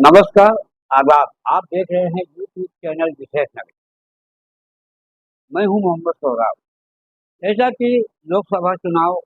नमस्कार, आदाब। आप देख रहे हैं यूट्यूब चैनल विशेष नगर। मैं हूं मोहम्मद सौराब। जैसा कि लोकसभा चुनाव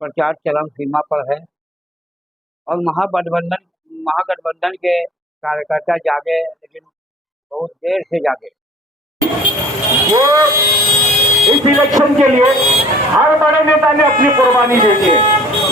प्रचार चरम सीमा पर है और महागठबंधन के कार्यकर्ता जागे, लेकिन बहुत देर से जागे। वो इस इलेक्शन के लिए हर बड़े नेता ने अपनी कुर्बानी दे दी है।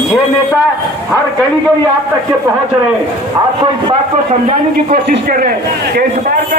ये नेता हर गली गली आप तक के पहुंच रहे हैं, आपको इस बात को समझाने की कोशिश कर रहे हैं कि इस बार का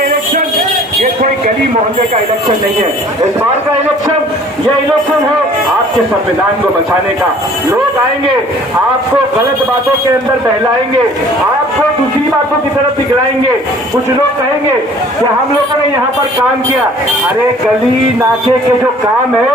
इलेक्शन ये कोई गली मोहल्ले का इलेक्शन नहीं है। इस बार का इलेक्शन ये इलेक्शन है आपके संविधान को बचाने का। लोग आएंगे, आपको गलत बातों के अंदर बहलाएंगे, आपको दूसरी बातों की तरफ दिखलाएंगे। कुछ लोग कहेंगे कि हम लोगों ने यहाँ पर काम किया। अरे गली नाचे के जो काम है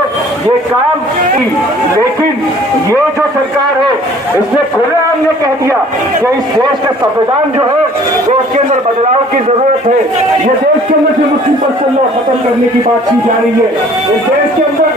ये काम, लेकिन ये जो सरकार है इसने खुलेआम ने कह दिया कि इस देश का संविधान जो है वो उसके अंदर बदलाव की जरूरत है। ये देश के अंदर से मुस्लिम लॉ खत्म करने की बात की जा रही है। इस देश के अंदर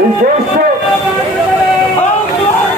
इस देश से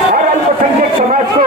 हर अल्पसंख्यक समाज को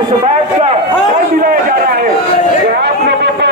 इस बात का डर दिलाया जा रहा है कि आप लोगों को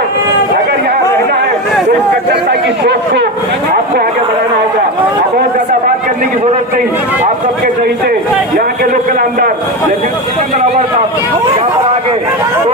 अगर यहाँ रहना है तो इस कट्टरता की सोच को आपको आगे बढ़ाना होगा। अब बहुत ज्यादा बात करने की जरूरत नहीं। आप सबके सही से यहाँ के लोकल आमदार साहब यहाँ पर आगे तो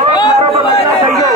लगना चाहिए।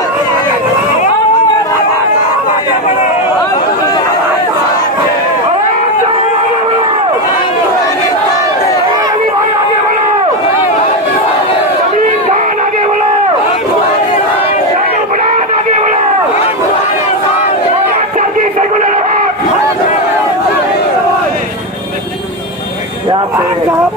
यहाँ पे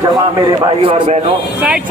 जमा मेरे भाई और बहनों, साइड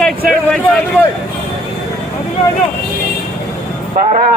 12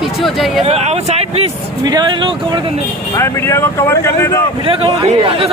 पीछे हो जाइए। अब साइड प्लीज, मीडिया वाले लोग कवर करने दो। मीडिया को कवर करने दो। मीडिया कवर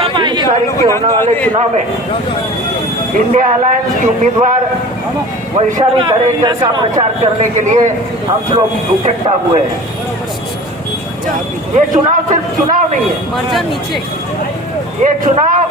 तारीख के होने वाले चुनाव में इंडिया अलायंस की उम्मीदवार वैशाली दरेकर का प्रचार करने के लिए हम लोग इकट्ठा हुए हैं। ये चुनाव सिर्फ चुनाव नहीं है, मर्जा नीचे। ये चुनाव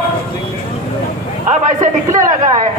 अब ऐसे दिखने लगा है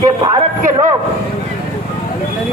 कि भारत के लोग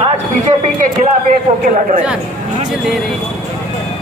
आज बीजेपी के खिलाफ एक होके लड़ रहे हैं। नीचे ले रहे।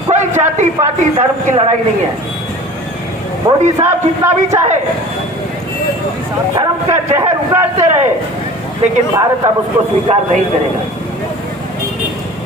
कोई जाति पाति धर्म की लड़ाई नहीं है। मोदी साहब जितना भी चाहे धर्म का जहर उगाड़ते रहे, लेकिन भारत अब उसको स्वीकार नहीं करेगा,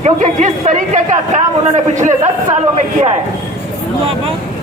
क्योंकि जिस तरीके का काम उन्होंने पिछले 10 सालों में किया है,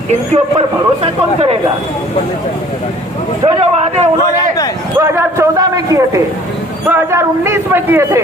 इनके ऊपर भरोसा कौन करेगा। जो वादे उन्होंने 2014 में किए थे, 2019 में किए थे,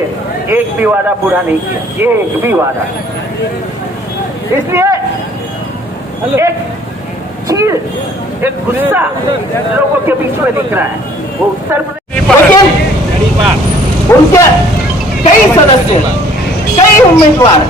एक भी वादा पूरा नहीं किया, एक भी वादा। इसलिए एक चीज, एक गुस्सा लोगों के बीच में दिख रहा है। वो उत्तर प्रदेश, लेकिन उनके कई सदस्य, कई उम्मीदवार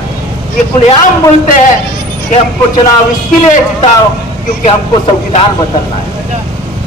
ये खुलेआम बोलते हैं कि हमको चुनाव इसके लिए जिताओ क्योंकि हमको संविधान बदलना है।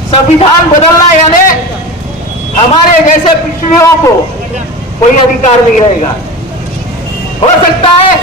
संविधान बदलना यानी हमारे जैसे पिछड़ियों को कोई अधिकार नहीं रहेगा। हो सकता है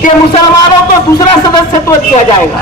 कि मुसलमानों को दूसरा सदस्यत्व दिया जाएगा,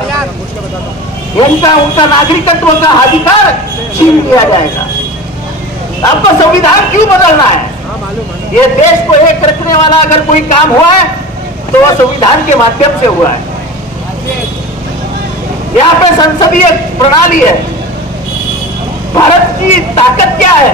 उनका नागरिकत्व का अधिकार छीन लिया जाएगा। आपको संविधान क्यों बदलना है? ये देश को एक रखने वाला अगर कोई काम हुआ है तो वह संविधान के माध्यम से हुआ है। यहाँ पे संसदीय प्रणाली है। भारत की ताकत क्या है?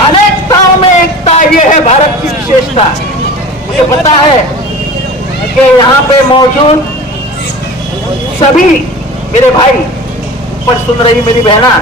अनेकताओं में एकता, ये है भारत की विशेषता। मुझे पता है कि यहाँ पे मौजूद सभी मेरे भाई पर सुन रही मेरी बहना,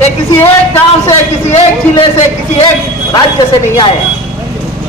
ये किसी एक गांव से, किसी एक जिले से, किसी एक राज्य से नहीं आए।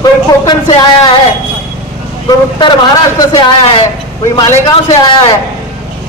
कोई कोंकण से आया है, कोई उत्तर महाराष्ट्र से आया है, कोई मालेगांव से आया है,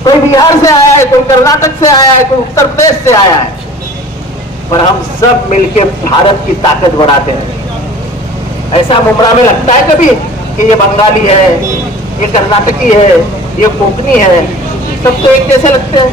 कोई बिहार से आया है, कोई कर्नाटक से आया है, कोई उत्तर प्रदेश से आया है, पर हम सब मिलके भारत की ताकत बढ़ाते हैं। ऐसा मुमरा में लगता है कभी कि ये बंगाली है, ये कर्नाटकी है, ये कोंकणी है, सब तो एक जैसे लगते हैं।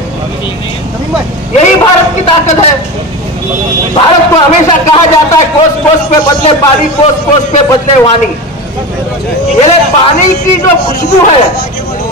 यही भारत की ताकत है। भारत को हमेशा कहा जाता है कोस कोस पे बदले पानी, कोस कोस पे बदले वानी। ये पानी की जो खुशबू है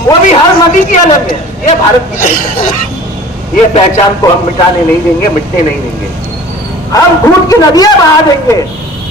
वो भी हर नदी की अलग है। ये भारत की ताकत है। ये पहचान को हम मिटाने नहीं देंगे, मिटने नहीं देंगे। हम खून की नदियां बहा देंगे,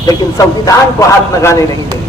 लेकिन संविधान को हाथ लगाने नहीं देंगे।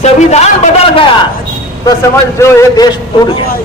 संविधान बदल गया तो समझ जो ये देश टूट गया,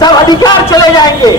सब अधिकार चले जाएंगे।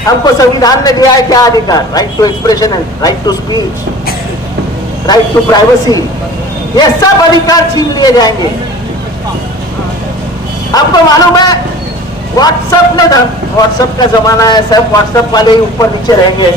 हमको संविधान ने दिया है क्या अधिकार? Right to expression, right to speech, right to privacy, ये सब अधिकार छीन लिए जाएंगे। आपको मालूम है व्हाट्सएप का जमाना है, सब व्हाट्सएप वाले ही ऊपर नीचे रहेंगे।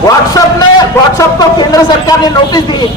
व्हाट्सएप को केंद्र सरकार ने नोटिस दी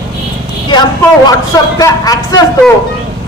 कि हमको व्हाट्सएप का एक्सेस दो,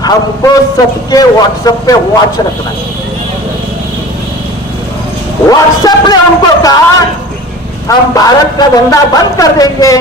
हमको सबके व्हाट्सएप पे वॉच रखना है। व्हाट्सएप ने हमको कहा हम भारत का धंधा बंद कर देंगे,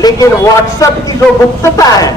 लेकिन व्हाट्सएप की जो गुप्तता है,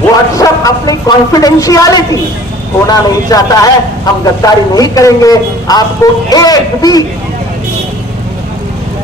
व्हाट्सएप अपनी कॉन्फिडेंशियलिटी होना नहीं चाहता है। हम गद्दारी नहीं करेंगे, आपको एक भी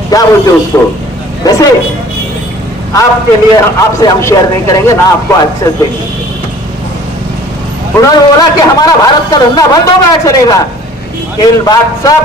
क्या बोलते उसको वैसे आपके लिए आपसे हम शेयर नहीं करेंगे, ना आपको एक्सेस देंगे। उन्होंने बोला कि हमारा भारत का धंधा बंद हो गया चलेगा, इन व्हाट्सएप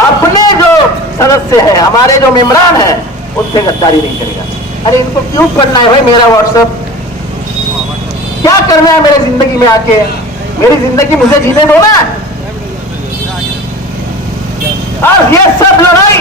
अपने जो सदस्य है, हमारे जो मेंबरान है, उससे गद्दारी नहीं करेगा। अरे इनको क्यों करना है भाई मेरा व्हाट्सएप? क्या करना है मेरी जिंदगी में आके? मेरी जिंदगी मुझे जीने दो ना। और ये सब लड़ाई,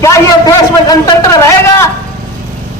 क्या ये देश में गणतंत्र रहेगा?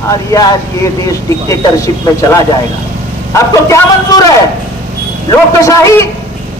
और ये देश डिक्टेटरशिप में चला जाएगा। आपको क्या मंजूर है, लोकशाही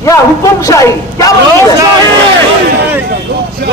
या हुकुमशाही? क्या मंजूर है?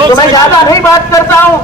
तो मैं ज्यादा नहीं बात करता हूं।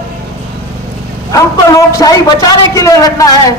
हमको लोकशाही बचाने के लिए लड़ना है,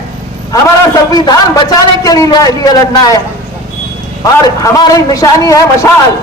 हमारा संविधान बचाने के लिए लड़ना है। और हमारी निशानी है मशाल,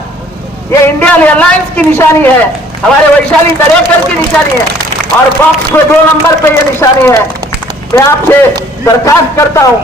ये इंडिया अलायंस की निशानी है, हमारे वैशाली दरेकर की निशानी है, और बॉक्स पे 2 नंबर पे ये निशानी है। मैं आपसे दरखास्त करता हूं,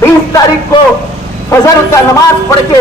20 तारीख को फजर का नमाज पढ़ के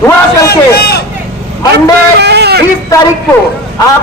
दुआ करके मंडे 20 तारीख को आप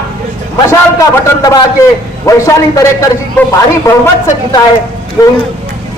मशाल का बटन दबा के वैशाली दरेकर जी को भारी बहुमत से जिताए, यही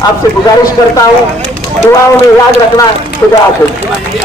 आपसे गुजारिश करता हूं। दुआओं में याद रखना। खुदा हाफिज।